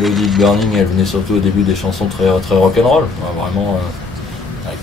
mélodie de Burning, elle venait surtout au début des chansons très rock'n'roll, vraiment avec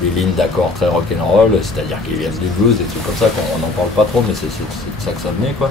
des lignes d'accords très rock'n'roll, c'est-à-dire qu'ils viennent du blues, des trucs comme ça, qu'on n'en parle pas trop, mais c'est de ça que ça venait, quoi.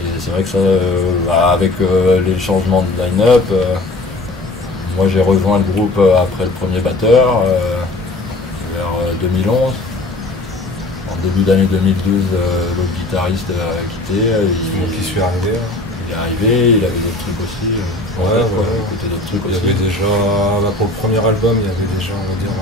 Et c'est vrai que ça, avec les changements de line-up, moi j'ai rejoint le groupe après le premier batteur, vers 2011. En début d'année 2012, l'autre guitariste a quitté. Qui suis arrivé. Il est arrivé, il avait d'autres trucs aussi. Il y avait déjà, pour le premier album, il y avait déjà, on va dire,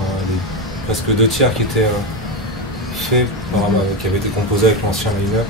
presque 2/3 qui étaient faits, qui avaient été composés avec l'ancien line-up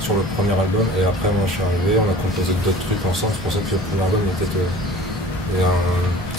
sur le premier album. Et après, moi je suis arrivé, on a composé d'autres trucs ensemble. C'est pour ça que le premier album était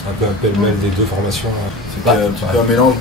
un peu un pêle-mêle des deux formations. C'était un petit peu un mélange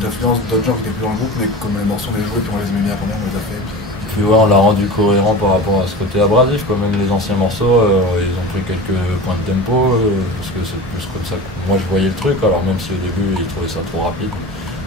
d'influences d'autres gens qui étaient plus dans le groupe, mais comme les morceaux on les jouait, puis on les aimait bien quand même, on les a fait. Puis ouais, on l'a rendu cohérent par rapport à ce côté abrasif, quoi. Même les anciens morceaux, ils ont pris quelques points de tempo, parce que c'est plus comme ça que moi je voyais le truc, alors même si au début ils trouvaient ça trop rapide,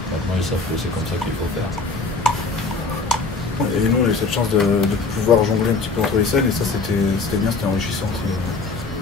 maintenant ils savent que c'est comme ça qu'il faut faire. Et nous on a eu cette chance de pouvoir jongler un petit peu entre les scènes, et ça c'était bien, c'était enrichissant aussi,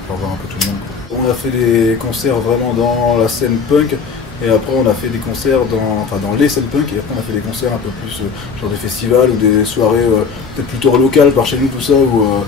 pour voir un peu tout le monde, quoi. On a fait des concerts vraiment dans la scène punk, et après on a fait des concerts dans les scènes punk, et après on a fait des concerts un peu plus genre des festivals ou des soirées peut-être plutôt locales par chez nous, tout ça, où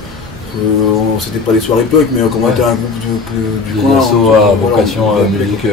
c'était pas des soirées punk, mais comme on était un groupe du coin. Des assos à vocation musique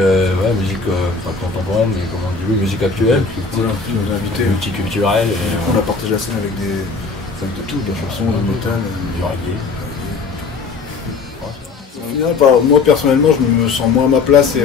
pas contemporaine, mais comment on dit, oui, musique actuelle, voilà, nous a invités, multiculturelle. On a partagé la scène avec de tout, de la chanson, du métal, du reggae. Au final, moi personnellement, je me sens moins à ma place et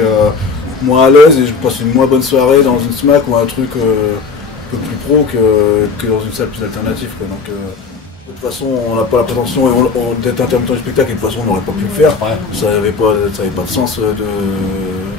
moins à l'aise, et je passe une moins bonne soirée dans une SMAC ou un truc un peu plus pro que dans une salle plus alternative, quoi. Donc, de toute façon, on n'a pas la prétention d'être intermittent du spectacle, et de toute façon, on n'aurait pas pu le faire. Ouais. Ça n'avait pas de sens de.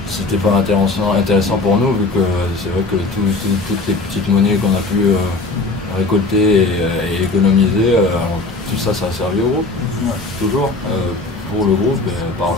C'était pas intéressant pour nous, vu que c'est vrai que toutes les petites monnaies qu'on a pu récolter et économiser, tout ça, ça a servi au groupe. Ouais. Toujours. Pour le groupe,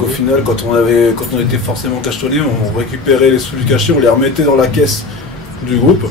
au final, quand on était forcément cachetonné, on récupérait les sous du cachet, on les remettait dans la caisse du groupe.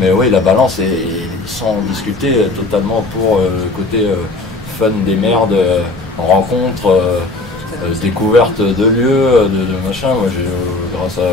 Mais oui, la balance est sans discuter totalement pour le côté fun des merdes, rencontres, découverte de lieux, de machin. Moi, grâce à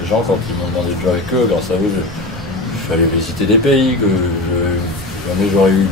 les gens, quand ils m'ont demandé de jouer avec eux, grâce à eux, je suis allé visiter des pays que jamais j'aurais eu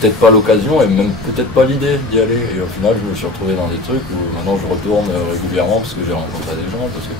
peut-être pas l'occasion et même peut-être pas l'idée d'y aller. Et au final, je me suis retrouvé dans des trucs où maintenant je retourne régulièrement parce que j'ai rencontré des gens. Parce que,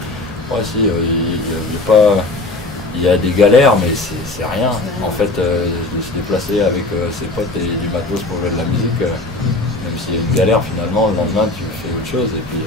ouais, si, il y a des galères, mais c'est rien. En fait, de se déplacer avec ses potes et du matos pour jouer de la musique, même s'il y a une galère, finalement, le lendemain, tu fais autre chose et puis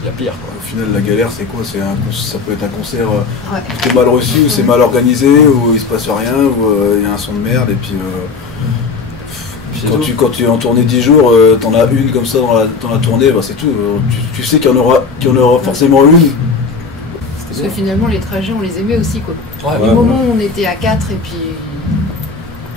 il y a pire, quoi. Au final, la galère, c'est quoi? Ça peut être un concert qui est mal reçu, ou c'est mal organisé, où il se passe rien, où il y a un son de merde, et puis quand tu es en tournée 10 jours, t'en as une comme ça dans la tournée, bah c'est tout. Tu sais qu'il y en aura forcément une. Parce que finalement, les trajets, on les aimait aussi, quoi. Ouais, le moment où on était à 4 et puis.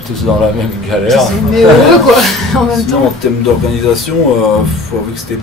Tous dans la même galère. Mais heureux, quoi, en même Sinon, temps. en termes d'organisation, faut avouer que c'était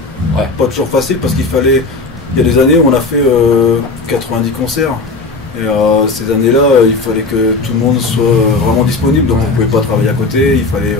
pas toujours facile, parce qu'il y a des années où on a fait 90 concerts. Et ces années-là, il fallait que tout le monde soit vraiment disponible, donc on ne pouvait pas travailler à côté, il fallait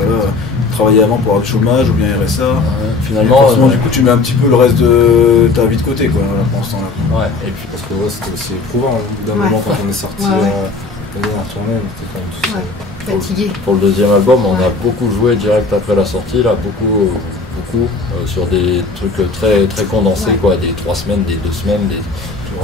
travailler avant pour avoir du chômage ou bien RSA. Ouais, finalement, forcément, du coup, tu mets un petit peu le reste de ta vie de côté, quoi, pendant ce temps-là. Ouais, et puis parce que c'était aussi éprouvant, au bout d'un moment, quand on est sorti en tournée, on était quand même tous fatigués. Pour le deuxième album, on a beaucoup joué direct après la sortie, là, beaucoup sur des trucs très, très condensés, quoi, des 3 semaines, des 2 semaines, des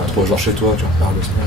3 jours chez toi, tu repars 2 semaines.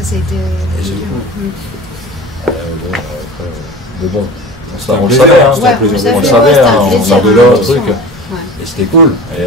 Ça a été. Mais bon, on le savait, hein, on savait le truc, et c'était cool. Et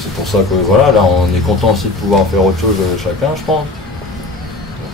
c'est pour ça que voilà, là on est content aussi de pouvoir faire autre chose chacun, je pense.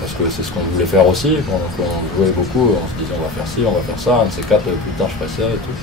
Parce que c'est ce qu'on voulait faire aussi, donc on jouait beaucoup, on se disait on va faire ci, on va faire ça, un de ces 4 plus tard je ferai ça et tout.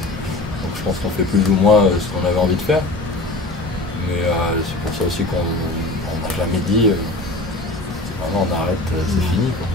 Donc je pense qu'on fait plus ou moins ce qu'on avait envie de faire. Mais c'est pour ça aussi qu'on n'a jamais dit maintenant on arrête, c'est fini, quoi.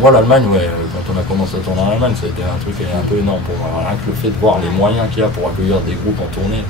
Moi l'Allemagne, quand on a commencé à tourner en Allemagne, ça a été un truc un peu énorme pour moi. Rien que le fait de voir les moyens qu'il y a pour accueillir des groupes en tournée,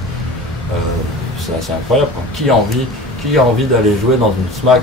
c'est assez incroyable, quoi. Qui a envie d'aller jouer dans une SMAC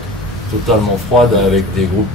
totalement froide avec des groupes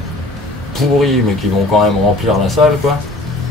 pourris mais qui vont quand même remplir la salle, quoi.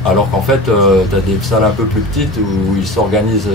Alors qu'en fait, tu as des salles un peu plus petites où ils s'organisent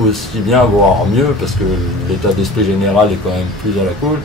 aussi bien, voire mieux, parce que l'état d'esprit général est quand même plus à la cool.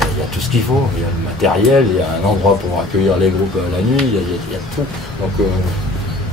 Il y a tout ce qu'il faut, il y a le matériel, il y a un endroit pour accueillir les groupes la nuit, il y a tout. Donc il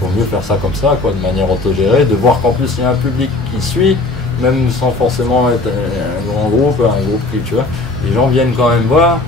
vaut mieux faire ça comme ça, quoi, de manière autogérée, de voir qu'en plus il y a un public qui suit, même sans forcément être un grand groupe, qui, tu vois. Les gens viennent quand même voir,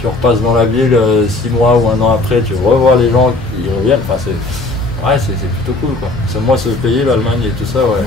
tu repasses dans la ville 6 mois ou 1 an après, tu revois les gens qui reviennent, enfin c'est plutôt cool, quoi. C'est moi ce pays, l'Allemagne et tout ça, ouais.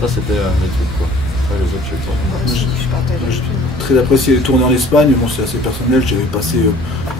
Ça c'était mes trucs, quoi. Les autres, je sais pas. J'ai très apprécié les tournées en Espagne, bon, c'est assez personnel, j'avais passé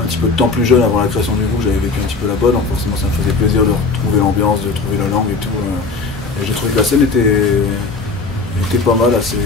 un petit peu de temps plus jeune avant la création du groupe, j'avais vécu un petit peu là-bas, donc forcément ça me faisait plaisir de retrouver l'ambiance, de trouver la langue et tout. Et j'ai trouvé que la scène était pas mal, assez,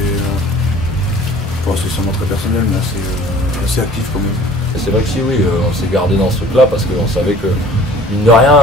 pas spécialement très personnel, mais assez actif quand même. C'est vrai que si oui, on s'est gardé dans ce truc-là parce qu'on savait que, mine de rien,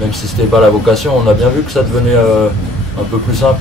même si c'était pas la vocation, on a bien vu que ça devenait un peu plus simple.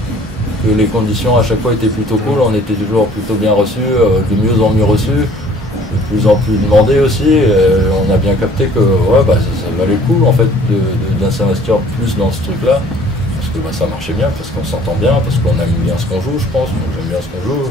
Que les conditions à chaque fois étaient plutôt cool, on était toujours plutôt bien reçus, de mieux en mieux reçus, de plus en plus demandés aussi. On a bien capté que ouais, ça valait le coup en fait de s'investir plus dans ce truc-là, parce que ça marchait bien, parce qu'on s'entend bien, parce qu'on aime bien ce qu'on joue, je pense, donc j'aime bien ce qu'on joue.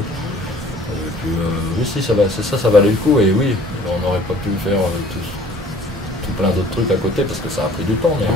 Et puis oui, si, ça valait le coup, et oui, on n'aurait pas pu faire tout plein d'autres trucs à côté, parce que ça a pris du temps. Mais,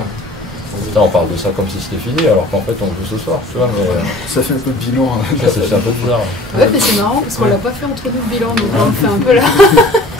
putain, on parle de ça comme si c'était fini, alors qu'en fait on joue ce soir, tu vois. Mais, ça fait un peu de bilan. C'est un peu bizarre. Ouais, mais c'est marrant parce qu'on l'a pas fait entre nous le bilan, donc on le fait un peu là.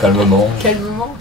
Calmement. Calmement.